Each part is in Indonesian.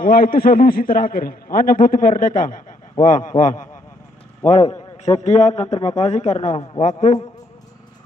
Wah, itu solusi terakhir. Hanya butuh merdeka. Wah. Sekian dan terima kasih karena waktu.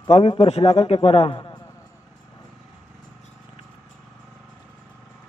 Kami persilakan kepada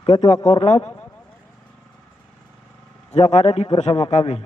Ketua Korlap yang ada di bersama kami.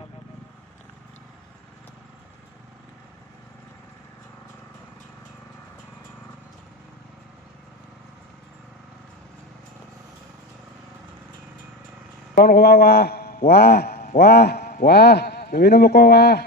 Wah, minum ko wah,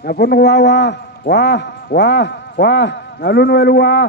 napun ko wah, nalun welu wah,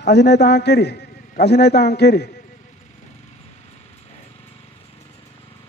kasih naik tangan kiri,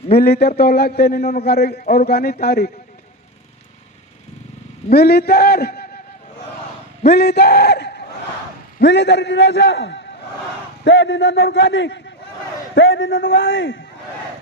militer tolak TNI non organik tarik, militer Indonesia, TNI non organik,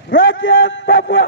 rakyat Papua,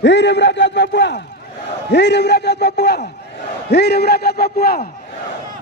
hidup rakyat Papua, hidup rakyat Papua, hidup rakyat Papua,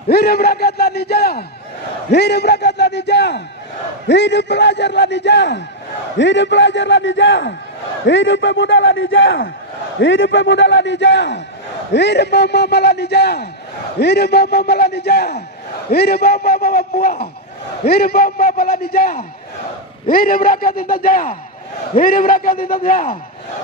hidup rakyat Lanijaya, hidup rakyat Lanijaya, hidup pelajar Lanijaya, hidup pelajar Lanijaya, hidup pemuda Lanijaya, hidup pemuda Lanijaya, hidup mama Lanijaya, hidup mama Lanijaya, hidup mama Papua, hidup mama Lanijaya, hidup rakyat Indonesia, hidup rakyat Indonesia,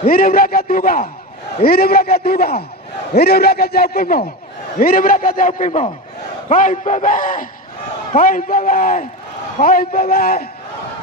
hidup rakyat juga, hidup rakyat juga, hidup rakyat Jawa, hidup rakyat Jawa, KIPB,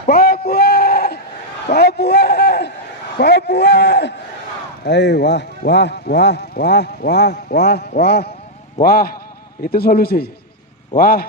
Papua. Wah, itu solusi. Wah.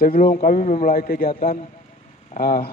Sebelum kami memulai kegiatan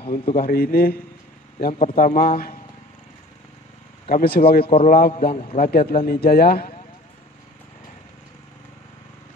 untuk hari ini, yang pertama kami sebagai Korlap dan rakyat Lanijaya,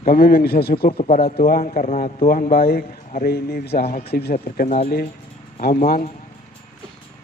kami mengucap syukur kepada Tuhan karena Tuhan baik. Hari ini aksi bisa terkenali, aman,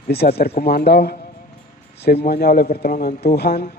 bisa terkomando, semuanya oleh pertolongan Tuhan.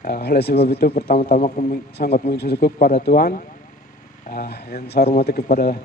Oleh sebab itu pertama-tama kami sangat mengucap syukur kepada Tuhan. Yang saya hormati kepada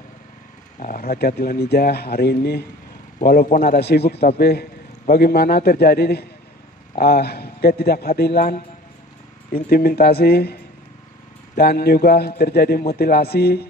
rakyat Lanijaya hari ini, walaupun ada sibuk tapi bagaimana terjadi ketidakadilan, intimidasi, dan juga terjadi mutilasi,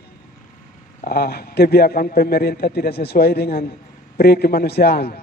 kebijakan pemerintah tidak sesuai dengan pri kemanusiaan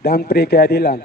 dan pri keadilan.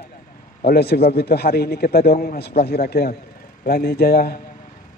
Oleh sebab itu hari ini kita dorong aspirasi rakyat Lanijaya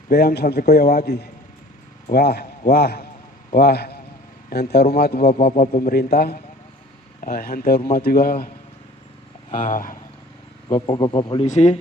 BM sampai Koyawagi. Wah, yang terhormat Bapak-Bapak pemerintah, yang terhormat juga Bapak-Bapak polisi.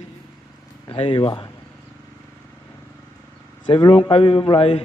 Sebelum kami memulai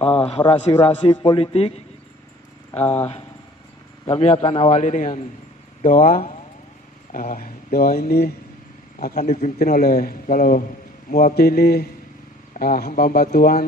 orasi-orasi politik, kami akan awali dengan doa. Doa ini akan dipimpin oleh, kalau mewakili hamba-hamba Tuhan,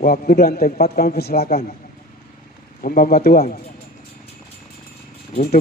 waktu dan tempat kami persilakan hamba-hamba Tuhan untuk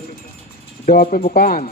doa pembukaan.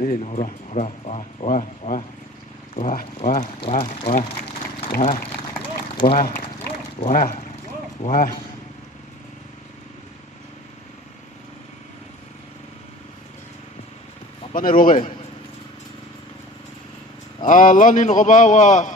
Ini wah. Apa nih roge? Allah ni nobawa,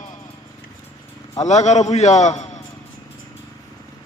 Allah karabuya,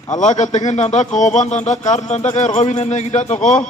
Allah ketengen nanda koban nanda kar nanda kayak rogawin nanda kita toko,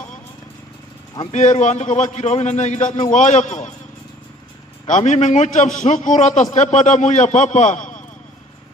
hampir wandu koba kirogawin nanda kita nuwayako. Kami mengucap syukur atas kepadamu ya Bapa.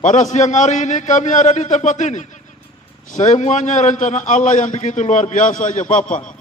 Pada siang hari ini kami ada di tempat ini. Semuanya rencana Allah yang begitu luar biasa ya Bapa.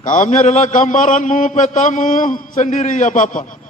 Kami adalah gambaranmu, petamu sendiri ya Bapa.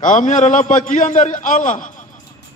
Kami adalah bagian dari Allah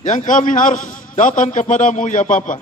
yang kami harus datang kepadamu ya Bapa.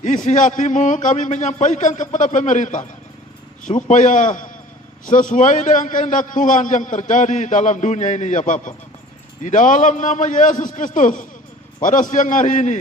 Isi hatimu kami menyampaikan kepada pemerintah supaya sesuai dengan kehendak Tuhan yang terjadi dalam dunia ini ya Bapa. Di dalam nama Yesus Kristus, pada siang hari ini,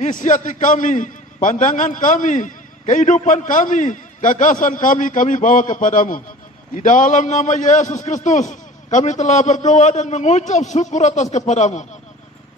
isi hati kami, pandangan kami, kehidupan kami, gagasan kami bawa kepadamu. Di dalam nama Yesus Kristus, kami telah berdoa dan mengucap syukur atas kepadamu.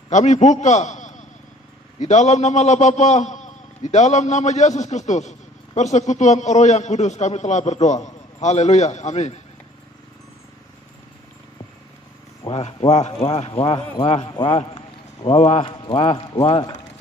Kami buka di dalam nama Allah Bapa, di dalam nama Yesus Kristus, persekutuan Roh yang Kudus, kami telah berdoa. Haleluya, amin. Wah, wah, wah, wah, wah, wah, wah, wah, wah, wah,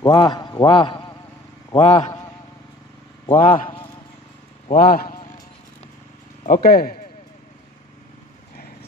wah, wah, wah, wah, wah. Oke.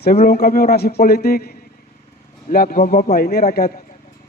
Sebelum kami orasi politik, lihat bapak-bapak ini rakyat,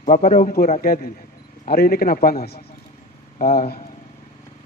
bapak dan umpu rakyat ini. Hari ini kena panas.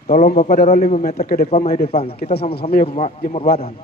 Tolong bapak dorong 5 meter ke depan, maju depan. Kita sama-sama jemur badan.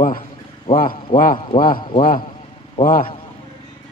Wah, wah, wah, wah, wah, wah,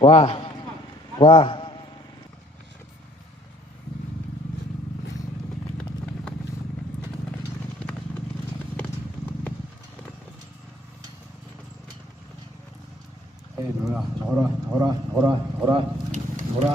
wah, wah. Ora, ora, ora, ora, ora, ora,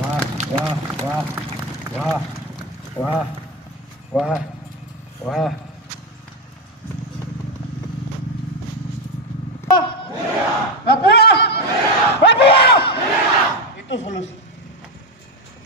wah, wah, wah, wah, wah, wah, wah. Papua! Papua! Itu solusi.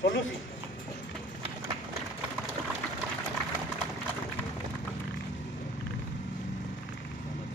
Solusi.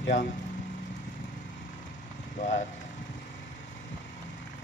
Yang buat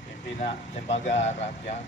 pimpinan lembaga rakyat.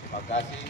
Terima kasih.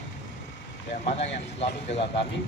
Yang mana yang selalu jaga kami.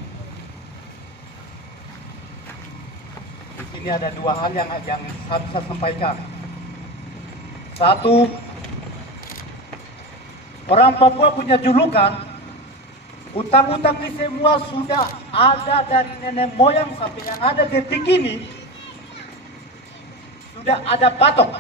Di sini ada 2 hal yang harus saya sampaikan. Satu, orang Papua punya julukan, utang-utang ini semua sudah ada dari nenek moyang sampai yang ada detik ini, sudah ada patok.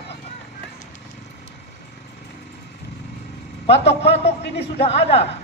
Patok-patok ini sudah ada.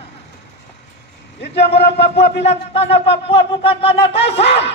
Itu yang orang Papua bilang, tanah Papua bukan tanah kosong.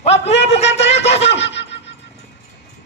Papua bukan tanah kosong.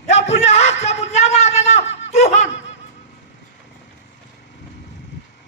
Yang punya hak, yang punya nyawa adalah Tuhan.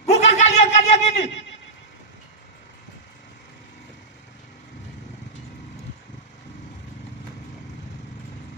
Bukan kalian-kalian ini.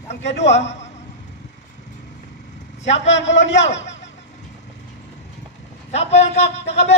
Yang kedua, siapa yang kolonial? Siapa yang KKB?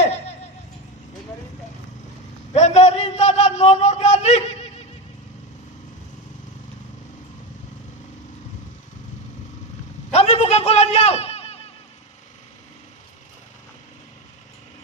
Pemerintah dan non-organik. Kami bukan kolonial.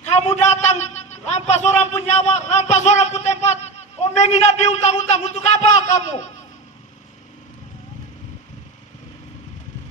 Kamu datang, rampas orang punya nyawa, rampas orang punya tempat, mau menginap di utang-utang, untuk apa kamu?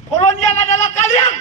Kolonial adalah kalian.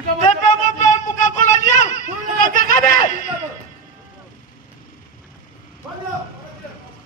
DPMP bukan kolonial, bukan KKB.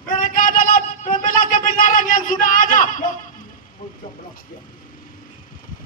Mereka adalah pembela kebenaran yang sudah ada.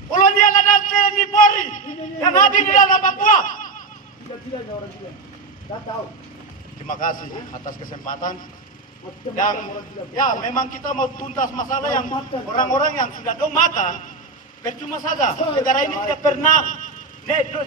Kolonial adalah TNI Polri yang hadir di dalam Papua. Terima kasih atas kesempatan. Dan ya memang kita mau tuntas masalah yang orang-orang yang sudah dong mata. Percuma saja, negara ini tidak pernah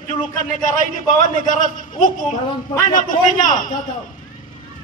julukan negara ini bahwa negara hukum. Mana buktinya?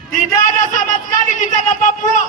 Tidak ada sama sekali di tanah Papua.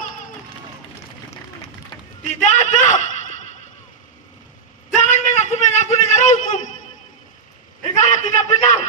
Tidak ada. Jangan mengaku-mengaku negara hukum. Negara tidak benar.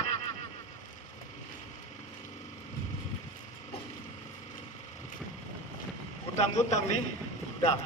Utang-utang nih sudah.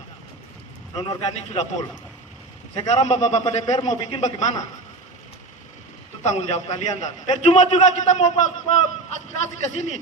Non-organik sudah full. Sekarang bapak-bapak DPR mau bikin bagaimana? Itu tanggung jawab kalian dan. Percuma juga kita mau aspirasi ke sini.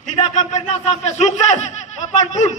Tidak akan pernah sampai sukses kapanpun.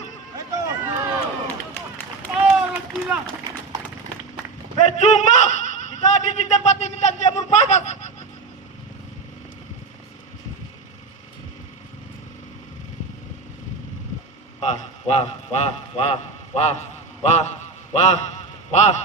Percuma kita ada di tempat ini dan dia berpabat. Wah.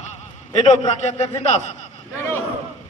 Hidup rakyat tertindas.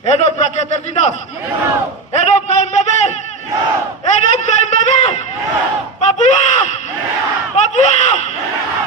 Hidup rakyat tertindas. Hidup PMBB. Hidup KMPB! Papua! Papua!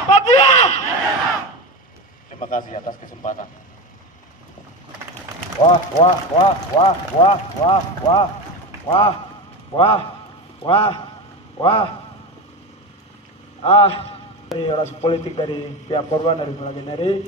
Papua! Terima kasih atas kesempatan. Wah, wah, wah, wah, wah, wah, wah, wah, wah, wah, wah. Dari orasi politik dari pihak korban dari Melagai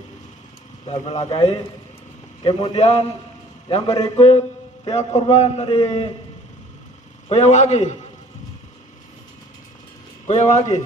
dan Melagai. Kemudian yang berikut pihak korban dari Kuyawagi. Kuyawagi.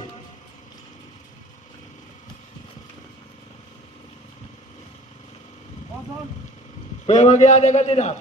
Kuyawagi ada ke tidak?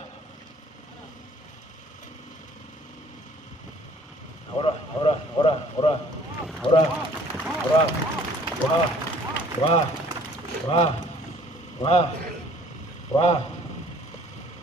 Ora.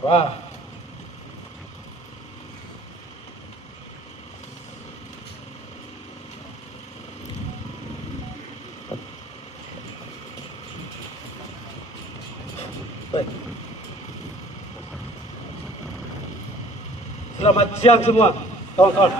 Wah. Baik. Selamat siang semua, kawan-kawan.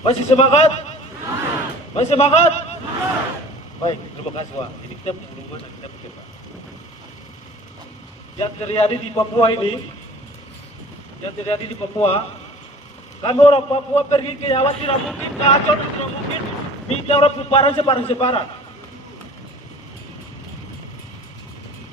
Masih semangat? Masih semangat? Baik, terima kasih Pak. Ini kita berhubungan dan kita berjumpa. Yang terjadi di Papua, kami orang Papua pergi ke Jawa tidak mungkin, ke Aceh tidak mungkin, minta orang bubaran sebarang-sebarang.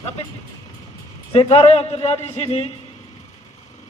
Tapi sekarang yang terjadi di sini,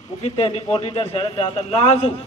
mungkin TNI Polri dan saya datang langsung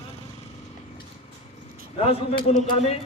membunuh kami.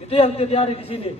Itu yang terjadi di sini.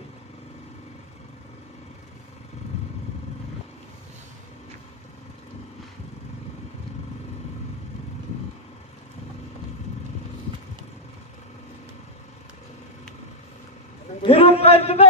Hidup KMPB!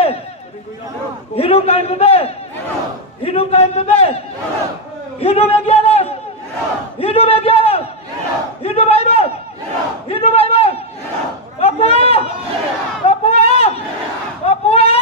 Hidup KMPB! Hidup KMPB! Hidup Egyanas! Hidup Egyanas! Hidup Aiman! Hidup Aiman! Papua! Papua! Papua!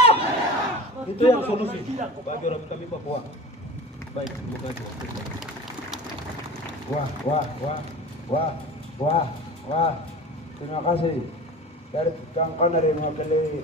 Itu yang solusi bagi orang kami Papua. Baik, terima kasih. Wah. Terima kasih. Dari kawan dari mewakili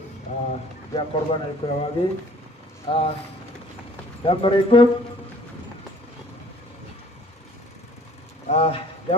pihak korban dari Kuyawagi. Yang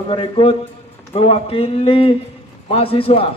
berikut mewakili mahasiswa.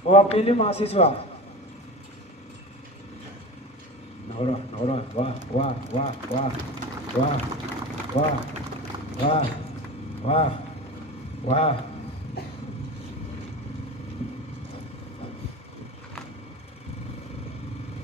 Wah.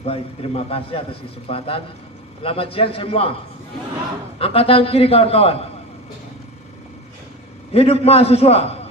Baik, terima kasih atas kesempatan. Selamat siang semua. Angkat tangan kiri kawan-kawan. Hidup mahasiswa.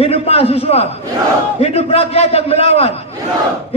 Hidup mahasiswa. Hidup rakyat yang melawan.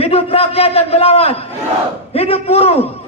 Hidup rakyat yang melawan. Hidup buruh.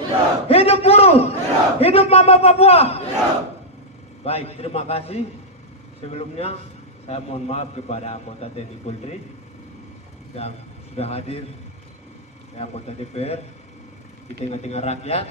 Hidup buruh. Hidup Mama Papua. Baik, terima kasih. Sebelumnya saya mohon maaf kepada anggota TNI Polri yang sudah hadir, anggota DPR di tengah-tengah rakyat.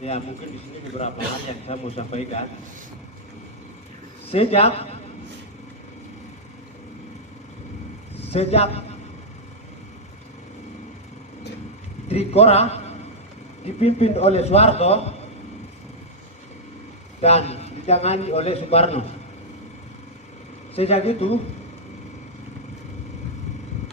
Ya, mungkin di sini beberapa hal yang saya mau sampaikan. Sejak Trikora dipimpin oleh Soeharto dan ditangani oleh Soekarno. Sejak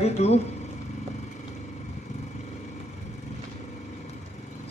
itu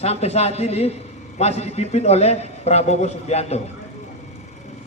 sampai saat ini masih dipimpin oleh Prabowo Subianto.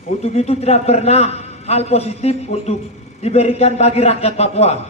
Untuk itu tidak pernah hal positif untuk diberikan bagi rakyat Papua.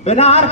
Benar?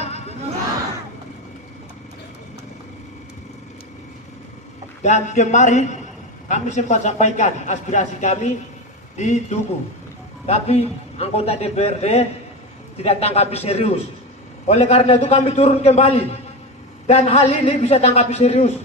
Dan kemarin kami sempat sampaikan aspirasi kami di Tugu, tapi anggota DPRD tidak tanggapi serius. Oleh karena itu kami turun kembali, dan hal ini bisa tanggapi serius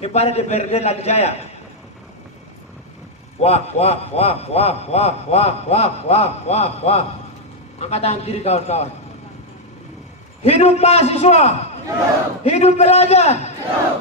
kepada DPRD Lanijaya. Wah. Angkat tangan kiri kawan-kawan. Hidup mahasiswa. Hidup pelajar.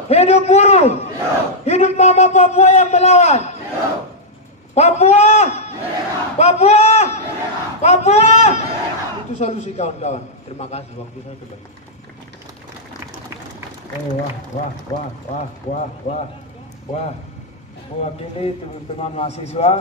Hidup buruh. Hidup mama Papua yang melawan. Papua. Papua. Papua. Itu solusi kawan-kawan. Terima kasih, waktu saya kembali. Wah. Mewakili teman-teman mahasiswa.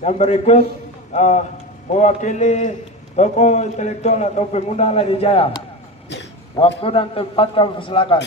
Dan berikut mewakili tokoh intelektual atau pemuda Lani Jaya. Waktu dan tempat kami persilakan.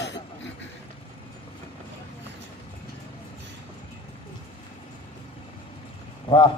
Wah.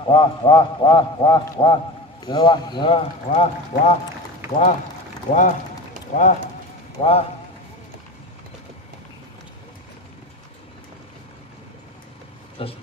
Terus.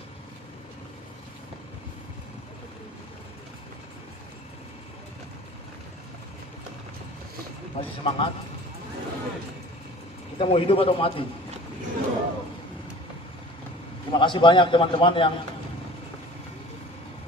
Masih semangat? Kita mau hidup atau mati? Terima kasih banyak teman-teman yang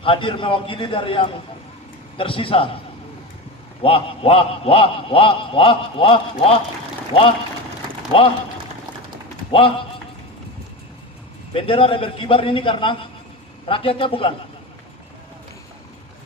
hadir mewakili dari yang tersisa. Wah. Bendera ada berkibar ini karena rakyatnya bukan.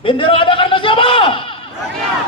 Bendera ada karena siapa? Rakyat.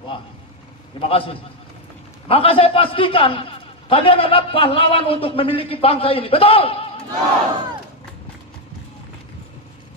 Wah, terima kasih. Maka saya pastikan kalian adalah pahlawan untuk memiliki bangsa ini. Betul?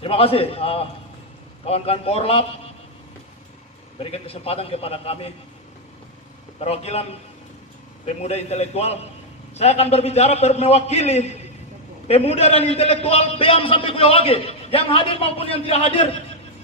Terima kasih kawan-kawan Porlab berikan kesempatan kepada kami perwakilan pemuda intelektual. Saya akan berbicara mewakili pemuda dan intelektual Beam sampai Kuyawage yang hadir maupun yang tidak hadir,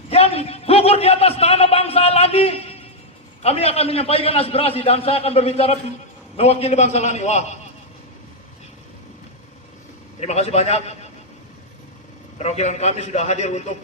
yang gugur di atas tanah bangsa Lani. Kami akan menyampaikan aspirasi dan saya akan berbicara mewakili bangsa Lani. Wah, terima kasih banyak. Perwakilan kami sudah hadir untuk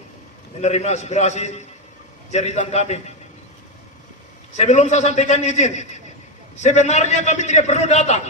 menerima aspirasi cerita kami. Sebelum saya sampaikan izin, sebenarnya kami tidak perlu datang.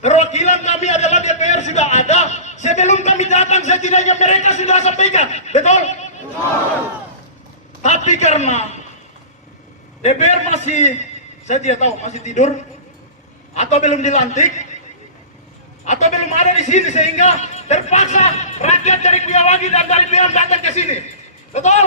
Perwakilan kami adalah DPR sudah ada. Sebelum kami datang, setidaknya mereka sudah sampaikan. Betul? Tapi karena DPR masih, saya tidak tahu, masih tidur, atau belum dilantik, atau belum ada di sini sehingga terpaksa rakyat dari Kuyawage dan dari Beam datang ke sini. Betul?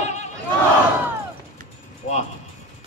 Wah,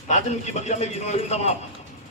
nanti bagi-bagi minta maaf.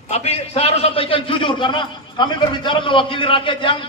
Tapi saya harus sampaikan jujur karena kami berbicara mewakili rakyat yang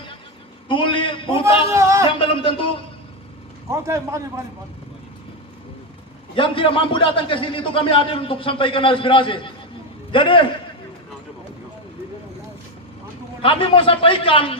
tuli, buta, yang belum tentu. Oke, mari. Yang tidak mampu datang ke sini itu kami hadir untuk sampaikan aspirasi. Jadi kami mau sampaikan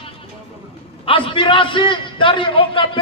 aspirasi dari OKB.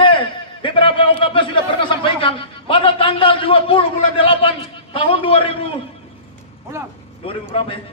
Beberapa OKB sudah pernah sampaikan pada tanggal 20 bulan 8 tahun 2000 berapa ya?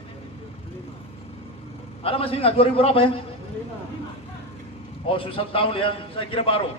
Ada masih ingat 2000 berapa ya? Oh, susah tahun ya, saya kira baru.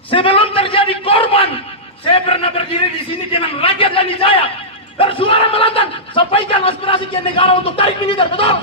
Sebelum terjadi korban, saya pernah berdiri di sini dengan rakyat Lani Jaya, bersuara melantang, sampaikan aspirasi ke negara untuk tarik militer, betul?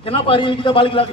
Kenapa hari ini kita balik lagi?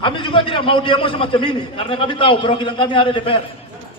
Kami juga tidak mau demo semacam ini, karena kami tahu perwakilan kami ada DPR.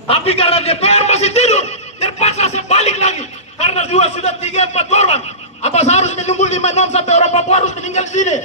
Tapi karena DPR masih tidur, terpaksa saya balik lagi. Karena sudah 3-4 korban. Apa saya harus menunggu 5-6 sampai orang Papua harus meninggal di sini?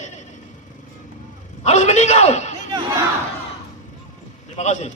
Harus meninggal? Terima kasih.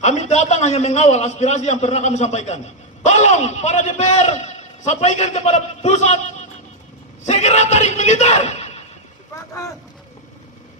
Kami datang hanya mengawal aspirasi yang pernah kami sampaikan. Tolong para DPR sampaikan kepada pusat segera tarik militer.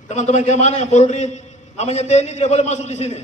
Teman-teman kemana yang Polri, namanya TNI tidak boleh masuk di sini.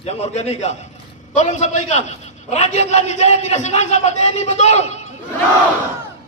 Yang Organika, tolong sampaikan. Rakyat Lani Jaya tidak senang sama TNI, betul?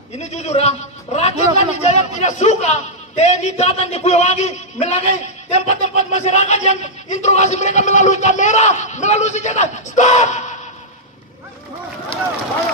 Ini jujur ya. Rakyat Lani Jaya tidak suka TNI datang di Kuyawage melalui tempat-tempat masyarakat yang interogasi mereka melalui kamera, melalui senjata. Stop!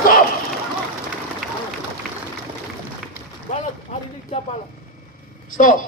Stop! Stop!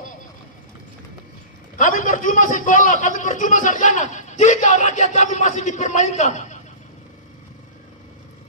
Kami percuma sekolah, kami percuma sarjana jika rakyat kami masih dipermainkan.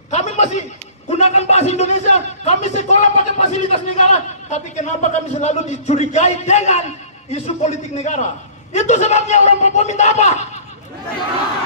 Kami masih gunakan bahasa Indonesia, kami sekolah pakai fasilitas negara, tapi kenapa kami selalu dicurigai dengan isu politik negara? Itu sebabnya orang Papua minta apa?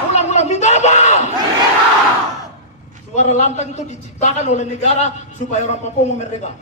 Ulang-ulang, minta apa? Suara lantang itu diciptakan oleh negara supaya orang Papua mau merdeka.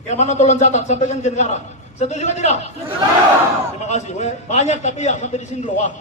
Yang mana tolong catat, sampaikan ke negara. Setuju kan tidak? Terima kasih. Banyak tapi ya sampai di sini loh. Wah,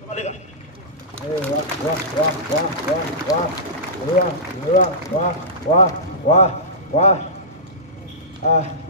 kembalikan.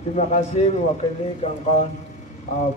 Terima kasih mewakili kawan-kawan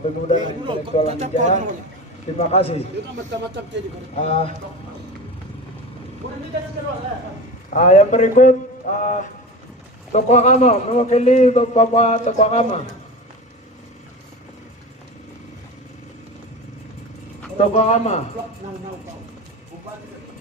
pemuda intelektual Lanijaya. Terima kasih. Yang berikut tokoh agama mewakili Bapak tokoh agama. Tokoh agama.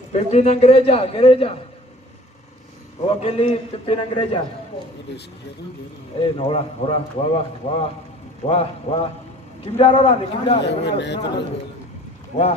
Pimpinan gereja. Mewakili pimpinan gereja. Wah. Kimdar orang nih, kimdar. Wah.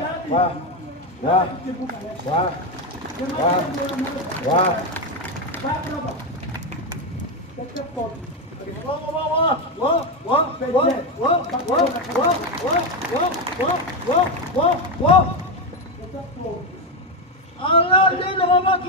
Allah dan Muhammad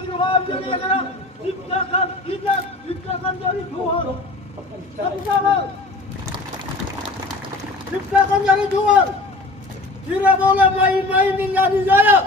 ciptakan dari Tuhan. Ciptakan dari Tuhan. Tidak boleh main-main dengan Lanijaya.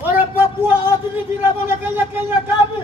Orang Papua saat ini tidak boleh kaya-kaya kami.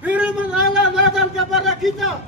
Firman Allah datang kepada kita.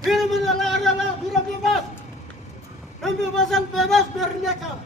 Firman Allah adalah surat bebas. Pembebasan bebas merdeka.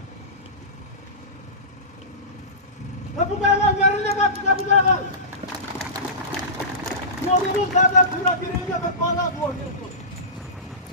Kebukaan merdeka kita bukan. 2000 ada surat dirinya kepala Tuhan Yesus.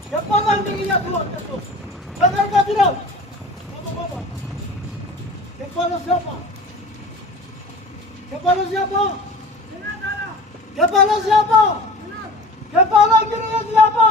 Kepala dirinya Tuhan Yesus. Benar tak tidak? Bapak-bapak. Kepala siapa? Kepala siapa? Kepala siapa? Kepala gereja siapa?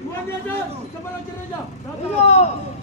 Tuhan Yesus, kepala gereja. Iya.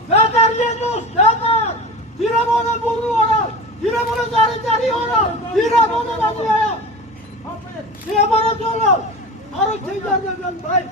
Datar Yesus, datar. Tidak boleh bunuh orang. Tidak boleh cari-cari orang. Tidak boleh Lanijaya. Tidak boleh tolong. Harus kejar dengan baik.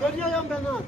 Kerja yang benar.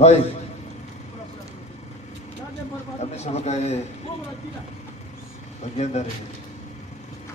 Baik. Kami sebagai bagian dari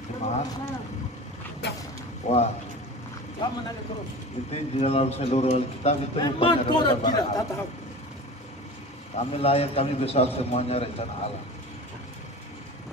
jemaat, itu di dalam seluruh Alkitab itu rupanya ada barang. Kami layak, kami besar semuanya rencana Allah.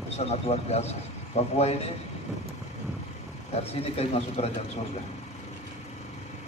Itu sangat luar biasa. Papua ini dari sini kami masuk kerajaan surga.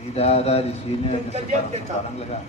Tidak ada di sini sebarang lega.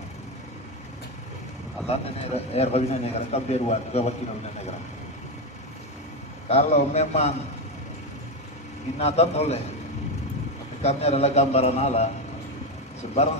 Allah nenek bina negara kami beruan juga wakil bina negara. Kalau memang binatang oleh kami adalah gambaran Allah.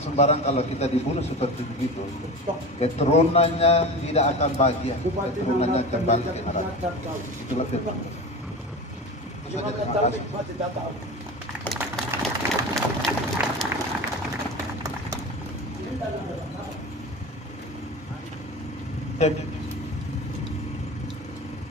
Sembarang kalau kita dibunuh seperti begitu, keturunannya tidak akan bahagia, keturunannya kembali ke neraka. Itulah firman. Itu saja, terima kasih.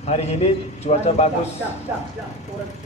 Hari ini cuaca bagus.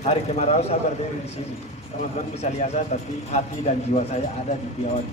Hari kemarau saya berdiri di sini. Teman-teman bisa lihat saya, tapi hati dan jiwa saya ada di Piawan.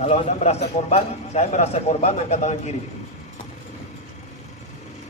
Kalau Anda merasa korban, saya merasa korban, angkat tangan kiri.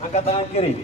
Angkat tangan kiri.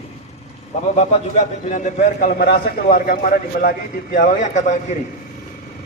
Bapak-bapak juga pimpinan DPR, kalau merasa keluarga marah di Melagi, di Piawan, angkat tangan kiri.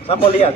Saya mau lihat.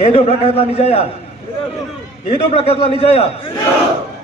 Hidup rakyat Lanijaya. Hidup rakyat Lanijaya.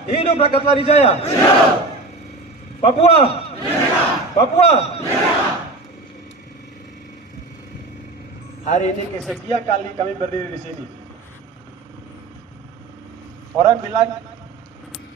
Hidup rakyat Lanijaya. Papua. Papua. Hari ini kesekian kali kami berdiri di sini. Orang bilang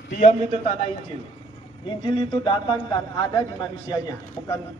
diam itu tanah Injil. Injil itu datang dan ada di manusianya, bukan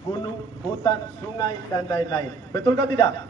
gunung, hutan, sungai, dan lain-lain. Betulkah tidak?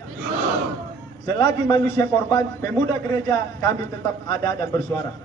Selagi manusia korban, pemuda gereja, kami tetap ada dan bersuara.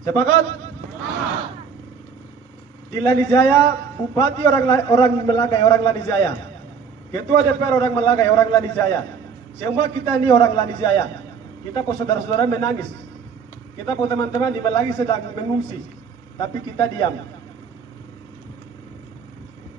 Sepakat? Di Lanijaya, bupati orang Melagai, orang Lanijaya. Ketua DPR orang Melagai, orang Lanijaya. Semua kita ini orang Lanijaya. Kita pun saudara-saudara menangis. Kita pun teman-teman di Melangi sedang mengungsi. Tapi kita diam.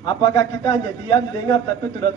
Apakah kita hanya diam dengar tapi tidak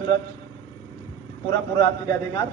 pura-pura tidak dengar?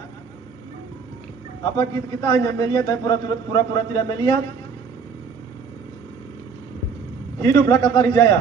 Apa kita hanya melihat tapi pura-pura tidak melihat? Hidup Rakyat Lani Jaya.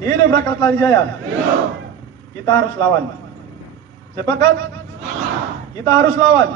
Hidup Rakyat Lani Jaya. Kita harus lawan. Sepakat? Kita harus lawan.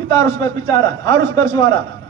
Kita harus berbicara, harus bersuara.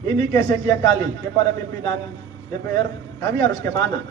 Ini kesekian kali kepada pimpinan DPR, kami harus kemana?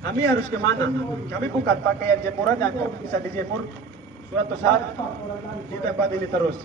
Kami harus kemana? Kami bukan pakaian jemuran yang bisa dijemur suatu saat di tempat ini terus.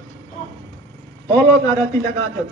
Tolong ada tindak lanjut.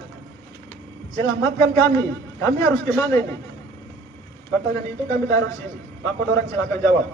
Selamatkan kami. Kami harus kemana ini? Pertanyaan itu kami taruh di sini. Bapak orang silakan jawab.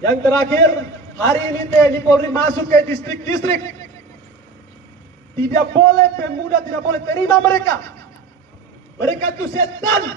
Yang terakhir, hari ini TNI Polri masuk ke distrik-distrik. Tidak boleh pemuda, tidak boleh terima mereka. Mereka itu setan.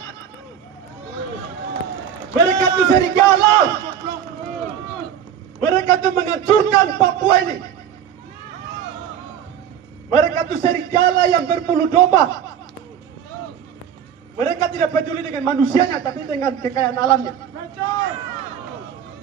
Mereka itu serigala. Mereka itu menghancurkan Papua ini. Mereka itu serigala yang berbulu domba. Mereka tidak peduli dengan manusianya, tapi dengan kekayaan alamnya.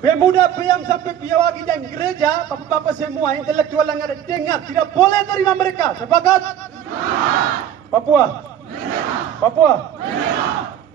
Pemuda Priam sampai Piawagi dan gereja, bapak-bapak semua intelektual yang ada dengar, tidak boleh terima mereka. Sepakat? Papua. Papua.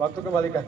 Waktu kembalikan.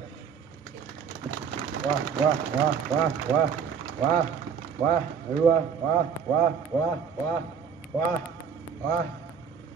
Wah.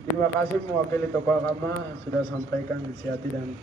Terima kasih mewakili tokoh agama sudah sampaikan inisiatif dan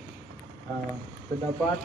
pendapat.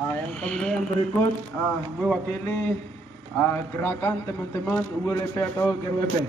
Yang kemudian berikut mewakili gerakan teman-teman ULP atau GRWP.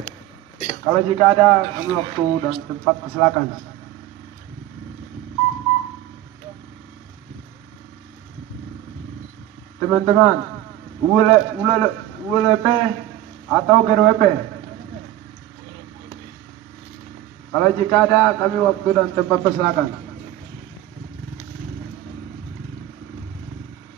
Kalau jika ada kami waktu dan tempat persilakan. Teman-teman ULP atau GRWP. Kalau jika ada kami waktu dan tempat persilakan.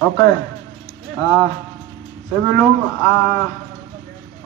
Oke, sebelum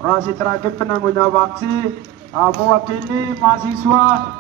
orasi terakhir penanggung jawab aksi mewakili mahasiswa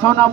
zona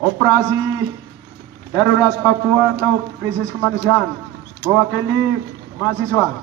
operasi darurat Papua atau krisis kemanusiaan, mewakili mahasiswa.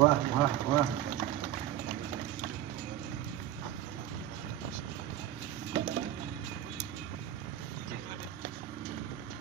Wah.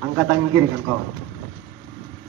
Angkat tangan kiri kan kau.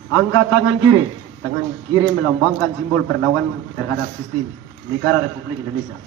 Angkat tangan kiri. Tangan kiri melambangkan simbol perlawanan terhadap sistem negara Republik Indonesia.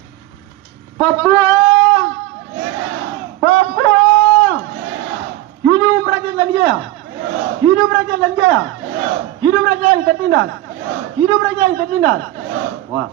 Papua! Papua! Hidup rakyat Lani Jaya! Hidup rakyat Lani Jaya! Hidup rakyat yang tertindas! Hidup rakyat yang tertindas! Wah.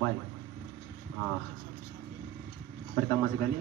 Baik. Pertama sekali,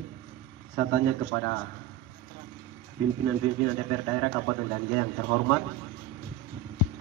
saya tanya kepada pimpinan DPR daerah Kabupaten Lani Jaya yang terhormat.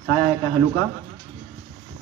Saya Eka Haluka,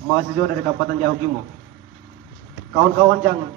mahasiswa dari Kabupaten Jahukimo. Kawan-kawan yang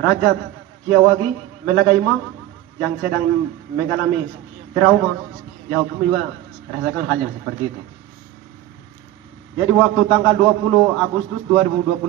Rakyat Kiawagi, Melagaima, yang sedang mengalami trauma, Jahukimo juga rasakan hal yang seperti itu. Jadi waktu tanggal 20 Agustus 2025,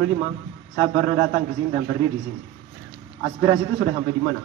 saya pernah datang ke sini dan berdiri di sini. Aspirasi itu sudah sampai di mana?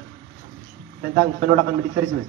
Tentang penolakan militerisme.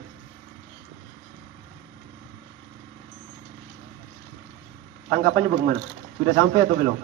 Tanggapannya bagaimana? Sudah sampai atau belum?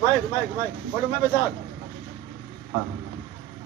Baik. Volumenya besar.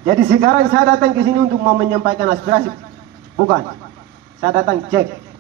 Jadi sekarang saya datang ke sini untuk mau menyampaikan aspirasi. Bukan. Saya datang cek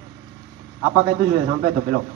apakah itu sudah sampai atau belum.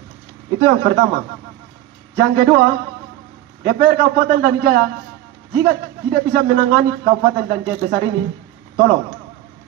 Itu yang pertama. Yang kedua, DPR Kabupaten Lani Jaya jika tidak bisa menangani Kabupaten Lani Jaya besar ini, tolong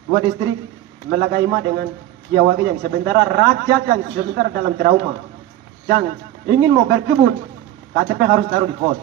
dua distrik Melagaima dengan Kiawagi yang sementara rakyat yang sementara dalam trauma, yang ingin mau berkebun, KTP harus taruh di pos.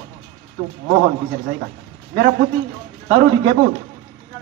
Itu mohon bisa diselesaikan. merah putih, taruh di kebun.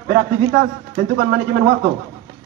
Beraktivitas, tentukan manajemen waktu.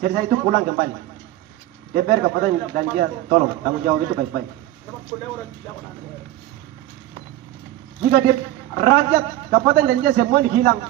Selesai itu pulang kembali. DPR Kabupaten Danjaya, tolong tanggung jawab itu baik-baik. Jika rakyat Kabupaten Danjaya semua hilang,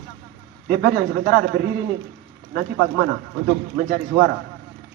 DPR yang sementara ada berdiri ini, nanti bagaimana untuk mencari suara?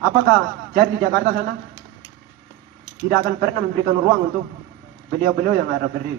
Apakah cari di Jakarta sana? Tidak akan pernah memberikan ruang untuk beliau-beliau yang ada berdiri.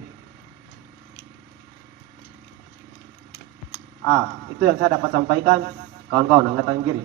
Itu yang saya dapat sampaikan, kawan-kawan angkatan kiri.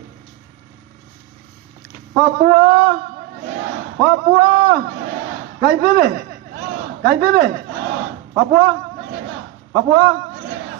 Papua, Papua, KNPB, KNPB, Papua, Papua,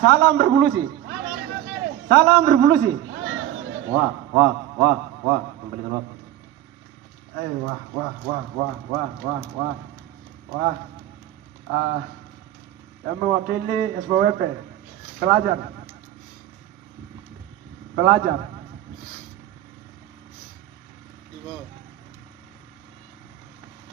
salam revolusi, salam revolusi. Wah, kembalikan waktu. Yang mewakili SPWP, pelajar.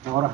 Nora.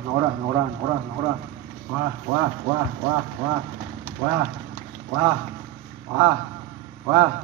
Wah.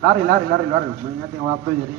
Lari. Mengingat yang waktu jadi.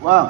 Wah.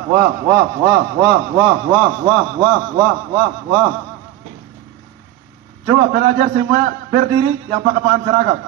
Coba pelajar semua berdiri yang pakai pakaian seragam.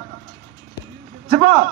Cepat.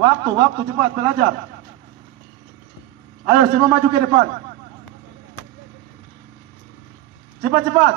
Waktu cepat pelajar. Ayo semua maju ke depan. Cepat.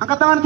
Angkat tangan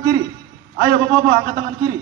kiri. Ayo bapak-bapak angkat tangan kiri.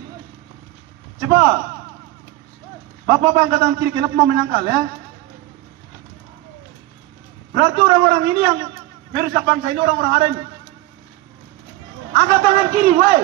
Cepat. Bapak-bapak angkat tangan kiri. Kenapa mau menyangkal ya? Berarti orang-orang ini yang merusak bangsa ini orang-orang ada ini. Angkat tangan kiri, woi.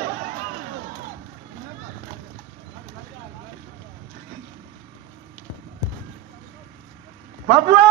Papua.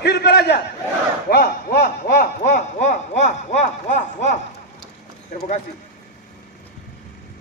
Hidup pelajar. Wah. Terima kasih.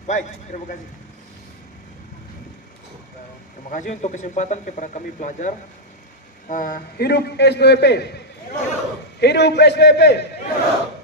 Baik, terima kasih. Terima kasih untuk kesempatan kepada kami pelajar. Hidup SPWP. Hidup SPWP.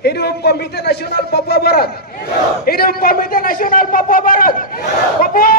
Hidup Komite Nasional Papua Barat. Hidup Komite Nasional Papua Barat. Papua.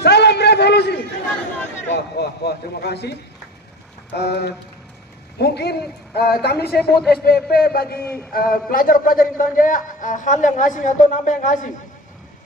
Salam revolusi. Wah, terima kasih. Mungkin kami sebut SPWP bagi pelajar-pelajar Intan Jaya hal yang asing atau nama yang asing.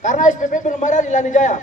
Karena SPWP belum ada di Lanai Jaya.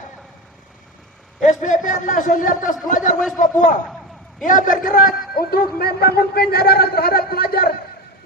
SPWP adalah solidaritas pelajar West Papua. Dia bergerak untuk membangun penyadaran terhadap pelajar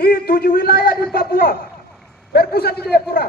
di 7 wilayah di Papua, berpusat di Jayapura.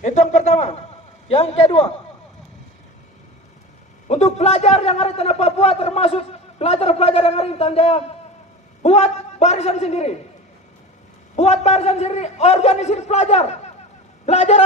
Itu yang pertama. Yang kedua, untuk pelajar yang ada di tanah Papua, termasuk pelajar-pelajar yang ada di Intan Jaya, buat barisan sendiri, organisir pelajar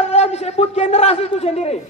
yang disebut generasi itu sendiri.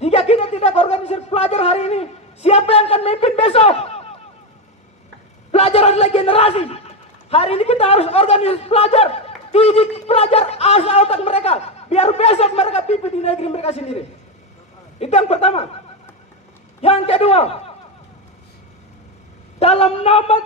Jika kita tidak organisir pelajar hari ini, siapa yang akan memimpin besok? Pelajar adalah generasi. Hari ini kita harus organisir pelajar, didik pelajar asal otak mereka, biar besok mereka pimpin di negeri mereka sendiri. Itu yang pertama. Yang kedua, dalam nama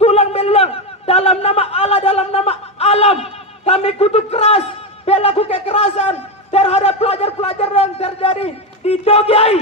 tulang belulang, dalam nama Allah, dalam nama alam, kami kutuk keras pelaku kekerasan terhadap pelajar-pelajar yang terjadi di Dogiai,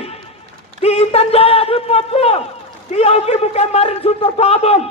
di Intan Jaya, di Papua, di Yaukimu kemarin Sunter Pabong,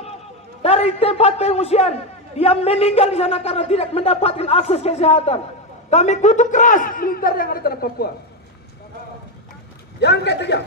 dari tempat pengungsian. Dia meninggal di sana karena tidak mendapatkan akses kesehatan. Kami kutuk keras militer yang ada di tanah Papua. Yang ketiga,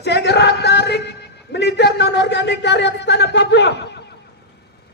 segera tarik militer non-organik dari atas tanah Papua.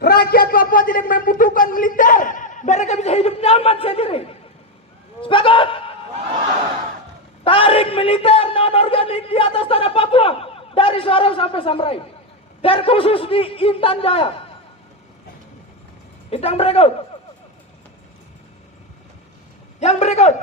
Rakyat Papua tidak membutuhkan militer. Mereka bisa hidup nyaman sendiri. Sepakat? Tarik militer non-organik di atas tanah Papua. Dari Sorong sampai Samrai. Terkhusus di Intan Jaya. Itu yang berikut. Yang berikut,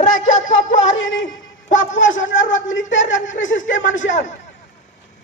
rakyat Papua hari ini, Papua zona darurat militer dan krisis kemanusiaan.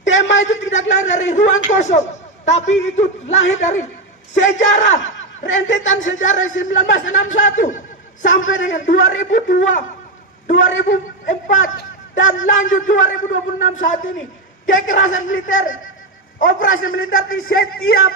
Tema itu tidak lahir dari ruang kosong, tapi itu lahir dari sejarah, rentetan sejarah 1961 sampai dengan 2002, 2004, dan lanjut 2026 saat ini. Kekerasan militer, operasi militer di setiap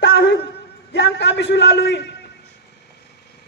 tahun yang kami sudah lalui.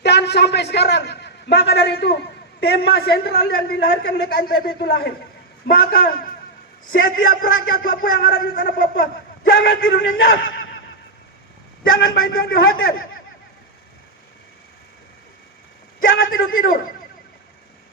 Dan sampai sekarang, maka dari itu, tema sentral yang dilahirkan oleh KNPB itu lahir. Maka, setiap rakyat Papua yang ada di tanah Papua, jangan tidur nyenyak. Jangan main di hotel. Jangan tidur-tidur.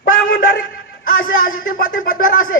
Bangun dari AC tempat-tempat ber-AC.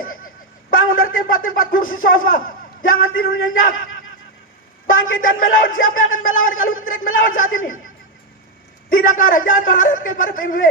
Bangun dari tempat-tempat kursi sofa. Jangan tidur nyenyak. Bangkit dan melawan. Siapa yang akan melawan kalau tidak melawan saat ini? Tidak ada. Jangan berharap kepada PBB.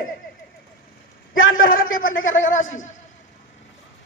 Jangan berharap kepada negara-negara asing.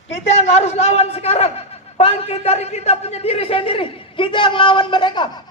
Kita yang harus lawan sekarang. Bangkit dari kita punya diri sendiri. Kita yang lawan mereka.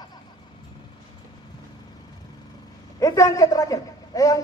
Itu yang terakhir. Yang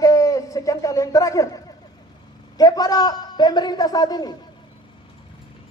sekian kali yang terakhir. Kepada pemerintah saat ini.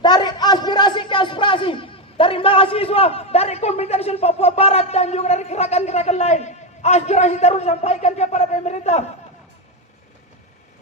Dari aspirasi ke aspirasi. Dari mahasiswa, dari Komite Nasional Papua Barat, dan juga dari gerakan-gerakan lain. Aspirasi terus disampaikan kepada pemerintah.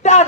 Dan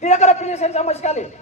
tidak ada penyelesaian sama sekali.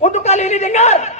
Untuk kali ini dengar.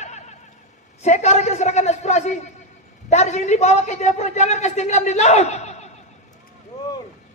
Sekarang kita serahkan aspirasi. Dari sini dibawa ke Jayapura, jangan kasih tenggelam di laut.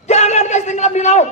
Jangan kasih tenggelam di laut.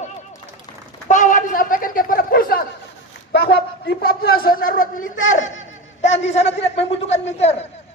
Bahwa disampaikan kepada pusat. Bahwa di Papua zona darurat militer. Dan di sana tidak membutuhkan militer.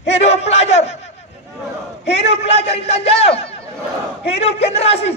Hidup pelajar. Hidup pelajar Intan Jaya. Hidup generasi.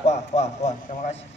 Wah, terima kasih.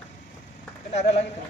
Kan ada lagi tuh.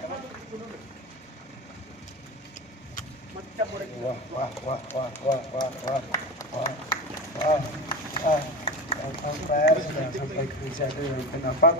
MPR sudah sampai ke inisiatif dan pendapat.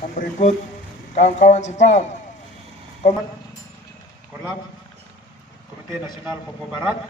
Yang berikut kawan-kawan Sipam, Korlap, Komite Nasional Papua Barat.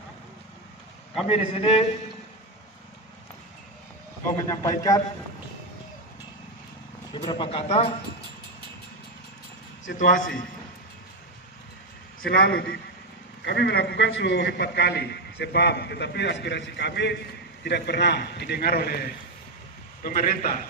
Kami di sini mau menyampaikan beberapa kata situasi. Kami melakukan sudah 4 kali sebab, tetapi aspirasi kami tidak pernah didengar oleh pemerintah.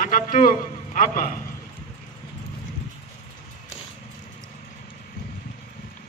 Anggap tuh apa?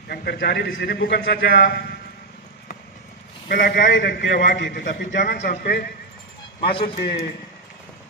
Yang terjadi di sini bukan saja Melagai dan Kuyawagi, tetapi jangan sampai masuk di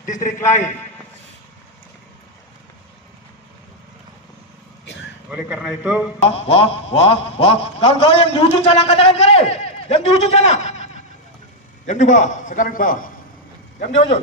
distrik lain. Oleh karena itu, Kawan-kawan yang di ujung sana, katakan kare. Yang di ujung sana. Yang di bawah, sekarang di bawah. Yang di ujung.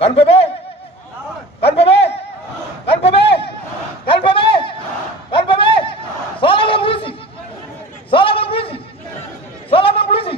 Kan PB? Kan PB? Kan PB? Kan PB? Kan PB? Salam polisi. Salam polisi. Salam polisi.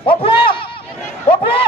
Papua. Papua.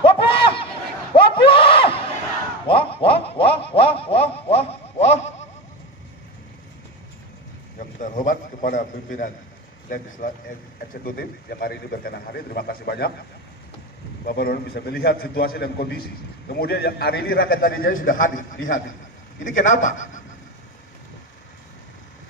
Papua. Papua. Wah. Yang terhormat kepada pimpinan eksekutif yang hari ini berkenan hari, terima kasih banyak. Bapak Rono bisa melihat situasi dan kondisi. Kemudian yang hari ini rakyat tadi Jaya sudah hadir, lihat. Ini kenapa?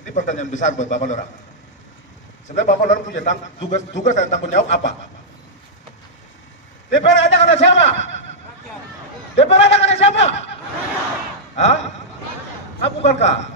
Ini pertanyaan besar buat Bapak Lora. Sebenarnya Bapak Lora punya tugas dan tanggung jawab apa? DPR ada karena siapa? DPR ada karena siapa? Hah? Bukankah?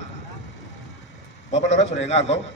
Bapak Lora sudah dengar kok?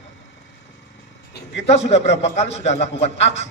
Kita sudah berapa kali sudah lakukan aksi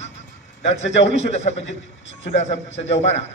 dan sejauh ini sudah sejauh mana?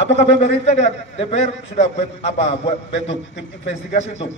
Apakah pemerintah dan DPR sudah buat bentuk tim investigasi untuk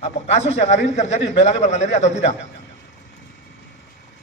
apa kasus yang hari ini terjadi di Belaga atau tidak?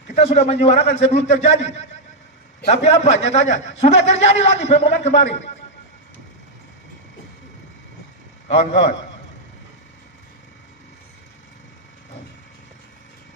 Kita sudah menyuarakan sebelum terjadi. Tapi apa nyatanya? Sudah terjadi lagi pemotongan kemarin. Kawan-kawan,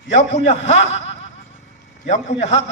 yang punya hak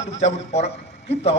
untuk cabut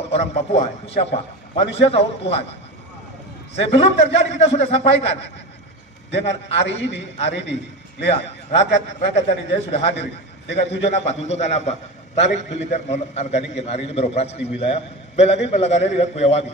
orang Papua itu siapa? Manusia atau Tuhan? Sebelum terjadi kita sudah sampaikan. Dengan hari ini lihat rakyat dari Jaya sudah hadir. Dengan tujuan apa? Tuntutan apa? Tarik militer non organik yang hari ini beroperasi di wilayah Belaga dan Kuyawagi.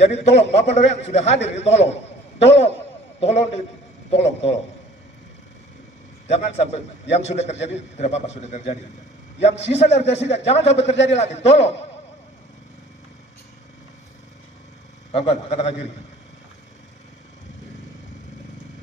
Jadi tolong Bapak Dorian sudah hadir, tolong. Jangan sampai yang sudah terjadi tidak apa-apa, sudah terjadi. Yang sisa dari terjadi jangan sampai terjadi lagi, tolong. Kawan, katakan kiri.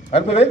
LPB?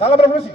Salah berfungsi.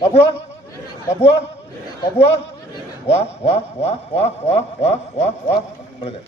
Papua? Wah. Boleh.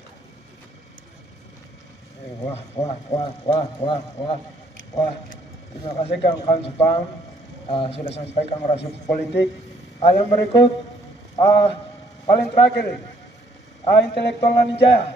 Wah. Terima kasih kawan-kawan Jepang sudah sampaikan orasi politik. Yang berikut paling terakhir intelektual Lani Jaya.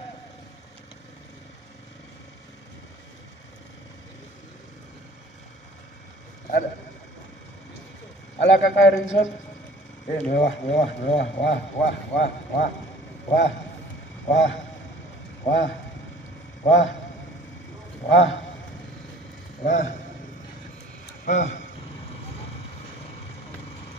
Ada kakak Rinson. Wah.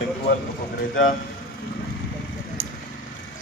Tuan Tokoh Gereja,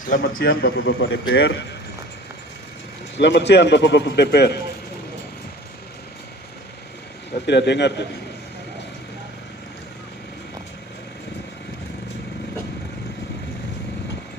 selamat siang Bapak-Bapak DPR, selamat siang Bapak-Bapak DPR. Saya tidak dengar tadi.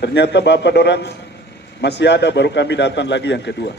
Ternyata Bapak Doran masih ada, baru kami datang lagi yang kedua.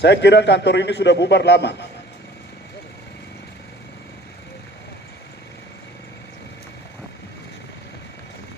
Saya kira kantor ini sudah bubar lama.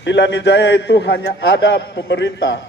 Di Lani Jaya itu hanya ada pemerintah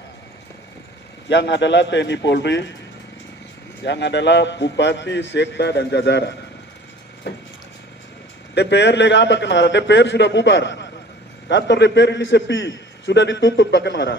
yang adalah TNI Polri, yang adalah Bupati, Sekda, dan jajaran. DPR lega apa kenara? DPR sudah bubar. Kantor DPR ini sepi, sudah ditutup bahkan kenara.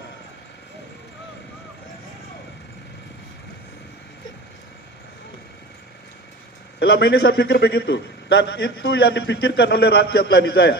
Selama ini saya pikir begitu, dan itu yang dipikirkan oleh rakyat Lani Jaya.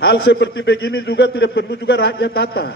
Hal seperti begini juga tidak perlu juga rakyat tata.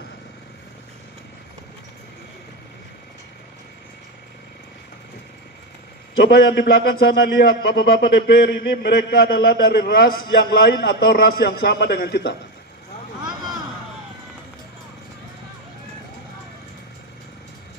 Coba yang di belakang sana lihat, Bapak-Bapak DPR ini mereka adalah dari ras yang lain atau ras yang sama dengan kita.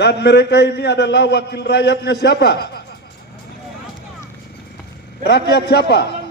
Dan mereka ini adalah wakil rakyatnya siapa? Rakyat siapa?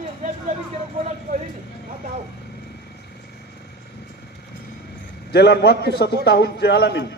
Jalan waktu 1 tahun jalan ini.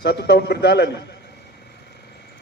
1 tahun berjalan ini.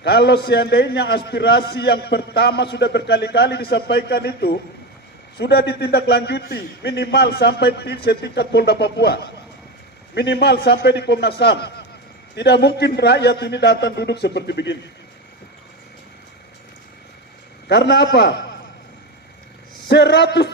Kalau seandainya aspirasi yang pertama sudah berkali-kali disampaikan itu sudah ditindaklanjuti minimal sampai di setingkat Polda Papua, minimal sampai di Komnas HAM, tidak mungkin rakyat ini datang duduk seperti begini. Karena apa? 100%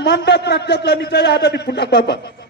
mandat rakyat Lani Jaya ada di pundak Bapak.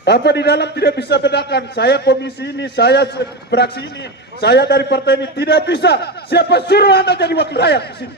Bapak di dalam tidak bisa bedakan, saya komisi ini, saya fraksi ini, saya dari partai ini, tidak bisa. Siapa suruh Anda jadi wakil rakyat di sini?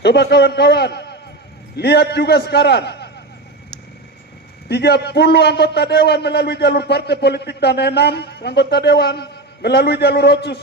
Coba kawan-kawan, lihat juga sekarang. 30 anggota dewan melalui jalur partai politik dan 6 anggota dewan melalui jalur otsus.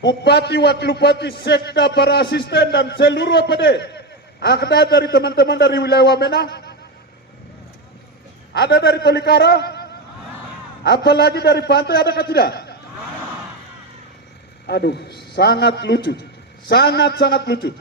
Bupati, wakil bupati, sekda, para asisten dan seluruh APD. Ada dari teman-teman dari wilayah Wamena, ada dari Tolikara, apalagi dari pantai, adakah tidak? Aduh, sangat lucu, sangat lucu.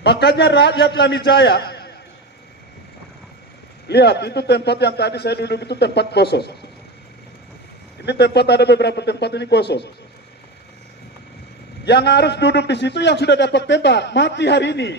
Makanya rakyat Lani Jaya, lihat itu tempat yang tadi saya duduk itu tempat kosong. Ini tempat, ada beberapa tempat ini kosong. Yang harus duduk di situ yang sudah dapat tembak, mati hari ini.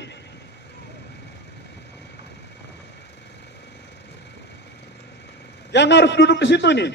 yang harus duduk di situ ini,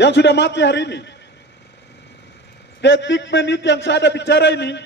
yang sudah mati hari ini. Detik menit yang saya ada bicara ini,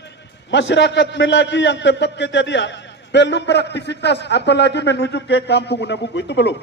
masyarakat Melagi yang tempat kejadian belum beraktivitas, apalagi menuju ke Kampung Unabugu, itu belum.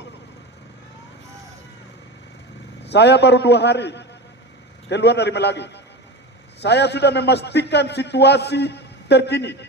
Saya baru 2 hari keluar dari Melagi. Saya sudah memastikan situasi terkini.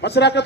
Masyarakat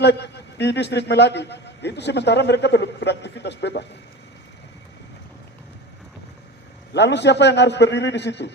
di distrik Melagi, itu sementara mereka belum beraktivitas bebas. Lalu siapa yang harus berdiri di situ?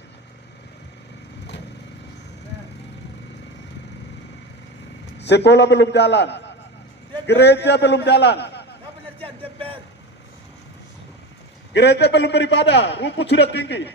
Sekolah belum jalan, gereja belum jalan, gereja belum beribadah, rumput sudah tinggi.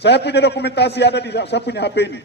Saya punya dokumentasi ada di saya punya HP ini.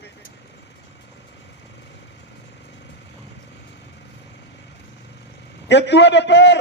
Ketua DPR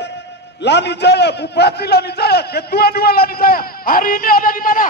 Lani Jaya, Bupati Lani Jaya, Ketua 2 Lani Jaya, hari ini ada di mana?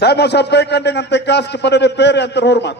Saya mau sampaikan dengan tegas kepada DPR yang terhormat,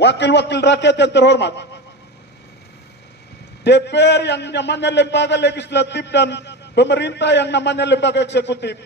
wakil-wakil rakyat yang terhormat, DPR yang namanya lembaga legislatif dan pemerintah yang namanya lembaga eksekutif,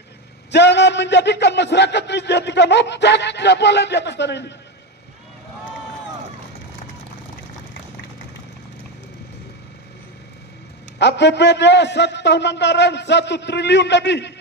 jangan menjadikan masyarakat ini dijadikan objek, tidak boleh di atas tanah ini. APBD 1 tahun anggaran 1 triliun lebih.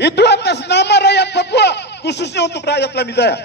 Itu atas nama rakyat Papua, khususnya untuk rakyat Lani Jaya.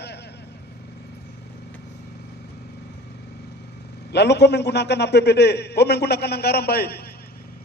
Lalu kau menggunakan APBD, kau menggunakan anggaran baik,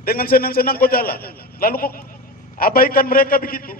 dengan senang-senang kau jalan. Lalu kau abaikan mereka begitu.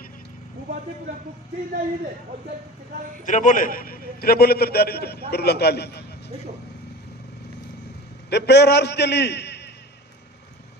Tidak boleh terjadi itu berulang kali. DPR harus jeli.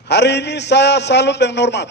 Hari ini saya salut dan hormat.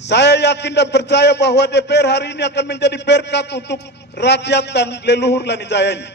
Saya yakin dan percaya bahwa DPR hari ini akan menjadi berkat untuk rakyat dan leluhur Lani Jaya ini.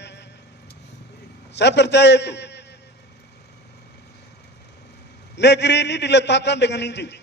Saya percaya itu. Negeri ini diletakkan dengan injil.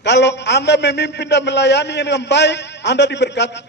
Kalau Anda memimpin dan melayani dengan baik, Anda diberkati.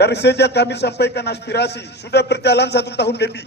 Dari sejak kami sampaikan aspirasi, sudah berjalan 1 tahun lebih.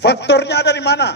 Faktornya ada di mana?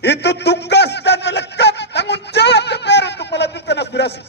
Itu tugas dan melekat tanggung jawab DPR untuk melanjutkan aspirasi.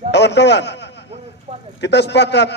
Kawan-kawan, kita sepakat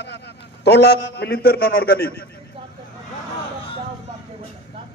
tolak militer non-organik.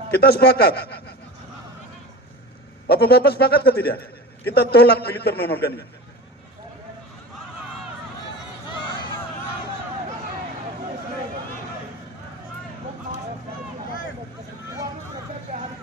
Kita sepakat. Bapak-bapak sepakat atau tidak? Kita tolak militer non-organik.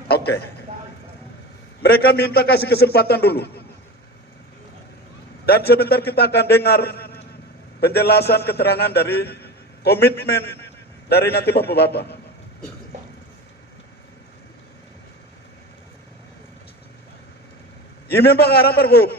Oke. Mereka minta kasih kesempatan dulu. Dan sebentar kita akan dengar penjelasan keterangan dari komitmen dari nanti bapak-bapak. Ime bagara bergub.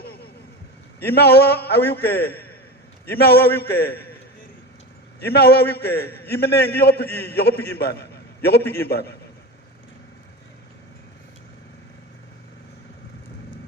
Ime awa awiuke. Ime awa awiuke. Ime awa awiuke. Ime neng yoko pigimban. Yoko pigimban.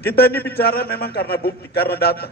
Kita ini bicara memang karena bukti, karena data.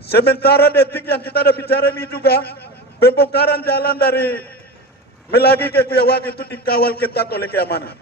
Sementara detik yang kita ada bicara ini juga, pembongkaran jalan dari Melagi ke Kuyawak itu dikawal ketat oleh keamanan.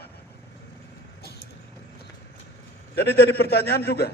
Jadi pertanyaan juga.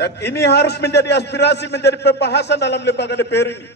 Dan ini harus menjadi aspirasi, menjadi pembahasan dalam lembaga DPR ini.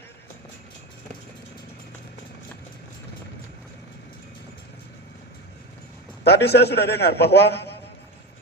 Tadi saya sudah dengar bahwa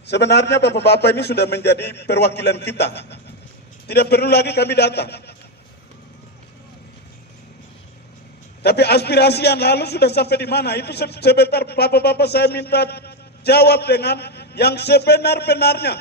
sebenarnya bapak-bapak ini sudah menjadi perwakilan kita. Tidak perlu lagi kami datang. Tapi aspirasi yang lalu sudah sampai di mana? Itu sebentar bapak-bapak saya minta jawab dengan yang sebenar-benarnya.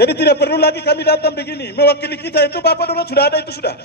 Jadi tidak perlu lagi kami datang begini. Mewakili kita itu Bapak Doron sudah ada, itu sudah.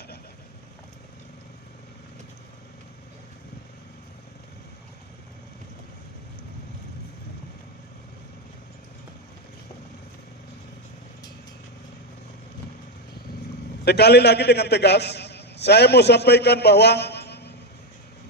Sekali lagi dengan tegas, saya mau sampaikan bahwa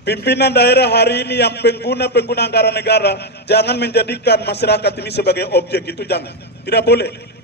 pimpinan daerah hari ini yang pengguna anggaran negara, jangan menjadikan masyarakat ini sebagai objek, itu jangan. Tidak boleh.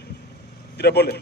Tidak boleh.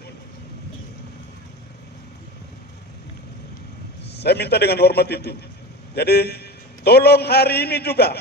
Saya minta dengan hormat itu. Jadi, tolong hari ini juga,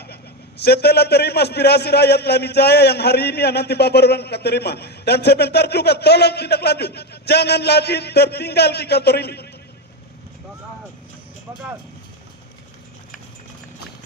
setelah terima aspirasi rakyat Lanijaya yang hari ini yang nanti Bapak Doron akan terima. Dan sebentar juga tolong tindak lanjut. Jangan lagi tertinggal di kantor ini.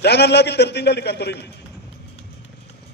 Jangan lagi tertinggal di kantor ini.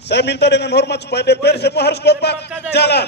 Saya minta dengan hormat supaya DPR semua harus kompak jalan.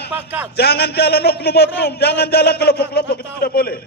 Jangan jalan oknum-oknum, jangan jalan kelompok-kelompok, itu tidak boleh.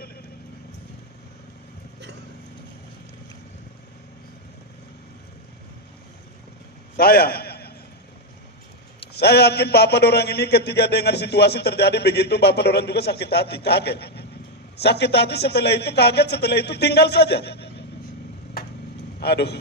Saya yakin Bapak Doron ini ketika dengar situasi terjadi begitu, Bapak Doron juga sakit hati, kaget. Sakit hati, setelah itu kaget, setelah itu tinggal saja. Aduh,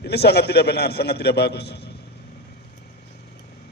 ini sangat tidak benar, sangat tidak bagus.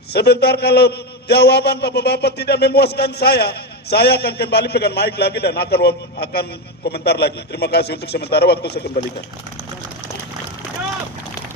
Sebentar kalau jawaban Bapak-Bapak tidak memuaskan saya akan kembali pegang mic lagi dan akan komentar lagi. Terima kasih untuk sementara waktu saya kembalikan.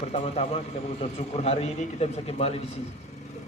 Pertama-tama kita mengucap syukur hari ini kita bisa kembali di sini.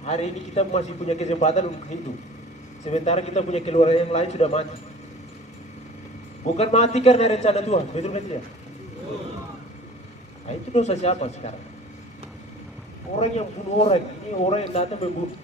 Hari ini kita masih punya kesempatan untuk hidup. Sementara kita punya keluarga yang lain sudah mati. Bukan mati karena rencana Tuhan, betul kan tidak? Nah, itu dosa siapa sekarang? Orang yang bunuh orang, ini orang yang datang membunuh.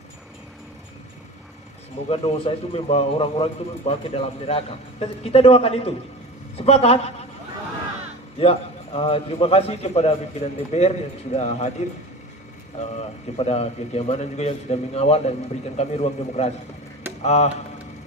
Semoga dosa itu membawa orang-orang itu membawa ke dalam neraka. Kita doakan itu. Sepakat? Ya, terima kasih kepada pimpinan DPR yang sudah hadir, kepada pihak keamanan juga yang sudah mengawal dan memberikan kami ruang demokrasi.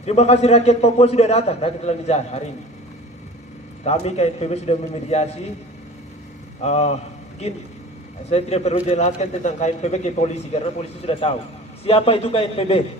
Terima kasih rakyat Papua sudah datang, rakyat Lanijaya hari ini. Kami KNPB sudah memediasi. Mungkin saya tidak perlu jelaskan tentang KNPB ke polisi karena polisi sudah tahu siapa itu KNPB.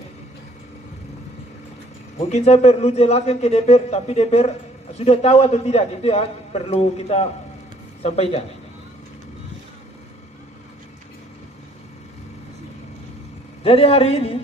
Mungkin saya perlu jelaskan ke DPR, tapi DPR sudah tahu atau tidak, itu yang perlu kita sampaikan. Jadi hari ini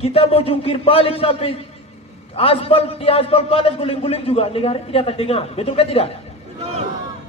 kita mau jungkir balik sampai di aspal panas guling-guling juga, negara tidak akan dengar. Betul kan tidak?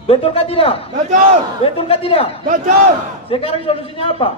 Betul kan tidak? Betul. Betul kan tidak? Betul. Sekarang solusinya apa?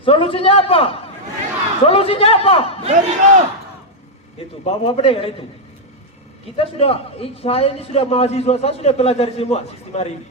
Solusinya apa? Solusinya apa? Itu, Bapak dengar itu. Saya ini sudah mahasiswa, saya sudah pelajari semua sistem hari ini.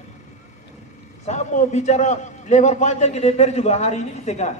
Saya mau bicara lebar panjang ke DPR juga hari ini ditekan.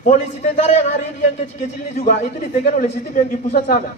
Polisi tentara yang hari ini yang kecil-kecil ini juga itu ditekan oleh sistem yang di pusat sana.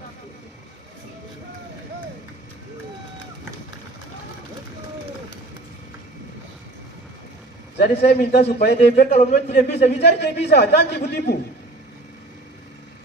Jadi saya minta supaya DPR kalau memang tidak bisa bicara, tidak bisa, jangan tipu-tipu.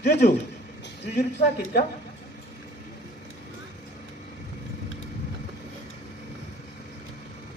Jujur itu sakit kan?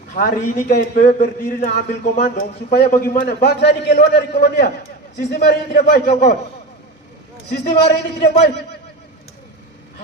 Hari ini KNPB berdiri dan ambil komando supaya bagaimana bangsa ini keluar dari kolonial. Sistem hari ini tidak baik, kawan-kawan. Sistem hari ini tidak baik.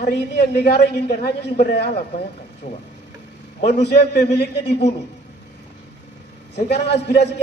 Hari ini yang negara inginkan hanya sumber daya alam, bayangkan, coba. Manusia yang pemiliknya dibunuh. Sekarang aspirasi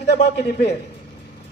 kita bawa ke DPR.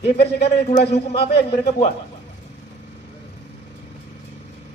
DPR sekarang regulasi hukum apa yang mereka buat?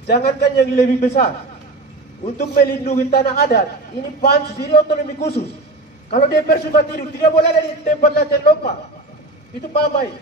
Jangankan yang lebih besar. Untuk melindungi tanah adat, ini pansus, ini otonomi khusus. Kalau DPR suka tidur, tidak boleh ada di tempat latihan lomba. Itu paham baik.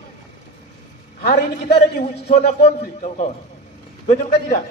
Hari ini kita ada di zona konflik, kawan-kawan. Betul kan tidak?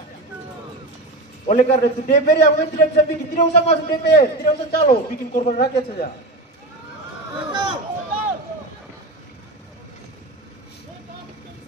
Oleh karena itu DPR yang tidak bisa bikin, tidak usah masuk DPR, tidak usah calon, bikin korban rakyat saja.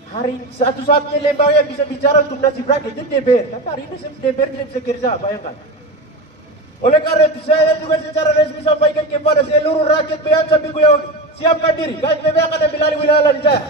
Hari satu-satunya lembaga yang bisa bicara untuk nasib rakyat itu DPR. Tapi hari ini DPR tidak bisa kerja, bayangkan. Oleh karena itu saya juga secara resmi sampaikan kepada seluruh rakyat Bean sampai Guyau, siapkan diri. KNPB akan ambil alih wilayah Lanijaya.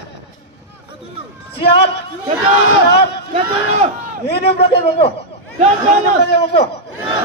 Siap? Siap? Hidup rakyat Papua. Hidup rakyat Papua.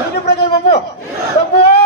Hidup rakyat Papua. Papua.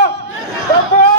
Papua.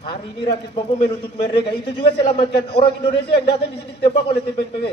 Hari ini rakyat Papua menuntut merdeka. Itu juga selamatkan orang Indonesia yang datang di sini ditembak oleh TPNPB.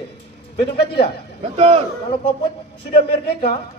Betul kan tidak? Betul. Kalau Papua sudah merdeka,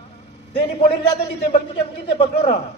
TNI Polri datang ditembak itu mungkin tembak Dora.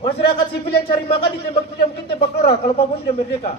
Masyarakat sipil yang cari makan ditembak itu mungkin tembak Dora. Kalau Papua sudah merdeka,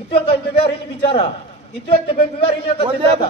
itu yang KNPB hari ini bicara. Itu yang TPNPB hari ini akan tembak.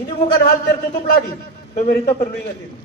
Ini bukan hal tertutup lagi. Pemerintah perlu ingat itu.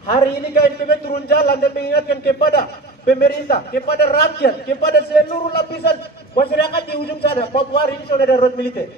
Hari ini KNPB turun jalan dan mengingatkan kepada pemerintah, kepada rakyat, kepada seluruh lapisan masyarakat di ujung sana. Papua hari ini sudah ada darurat militer.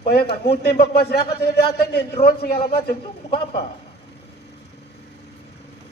Bayangkan, mau tembak masyarakat saya datang dan drone segala macam, itu untuk apa?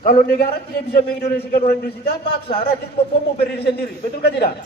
Kalau negara tidak bisa mengindonesiakan orang Indonesia, paksa rakyat Papua mau berdiri sendiri. Betul kan tidak?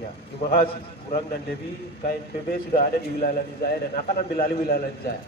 Ya, terima kasih. Kurang dan lebih KNPB sudah ada di wilayah saya dan akan ambil alih wilayah saya.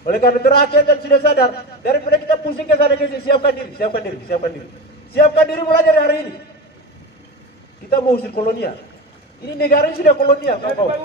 Oleh karena itu rakyat dan sudah sadar, daripada kita pusing ke sana ke sini, siapkan diri, siapkan diri, siapkan diri. Siapkan diri mulai dari hari ini. Kita mau usir kolonial. Ini negara ini sudah kolonial, kawan-kawan.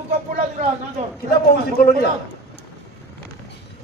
Kita mau usir kolonial.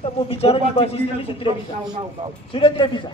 Kita mau bicara di basis ini sudah tidak bisa. Sudah tidak bisa.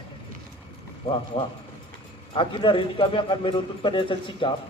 Wah. Akhirnya hari ini kami akan menuntut pernyataan sikap.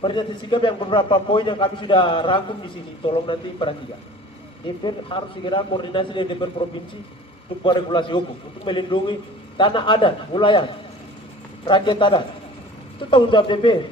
Pernyataan sikap yang beberapa poin yang kami sudah rangkum di sini. Tolong nanti perhatikan. DPR harus segera koordinasi dengan DPR provinsi untuk buat regulasi hukum, untuk melindungi tanah adat, wilayah, rakyat adat. Itu tanggung jawab DPR.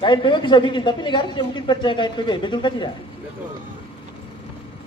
KNPB bisa bikin, tapi negara tidak mungkin percaya KNPB, betul kan tidak? Betul.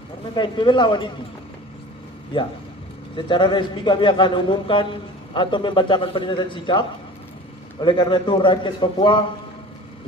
Karena KNPB lawan itu. Ya, secara resmi kami akan umumkan atau membacakan pernyataan sikap. Oleh karena itu rakyat Papua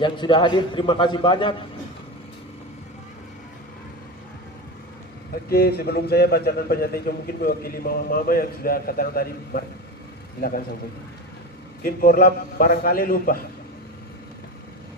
yang sudah hadir, terima kasih banyak. Oke, sebelum saya bacakan pernyataan itu mungkin mewakili mama-mama yang sudah katakan tadi, mari silakan sampaikan. Mungkin Korlap barangkali lupa.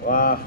Wah,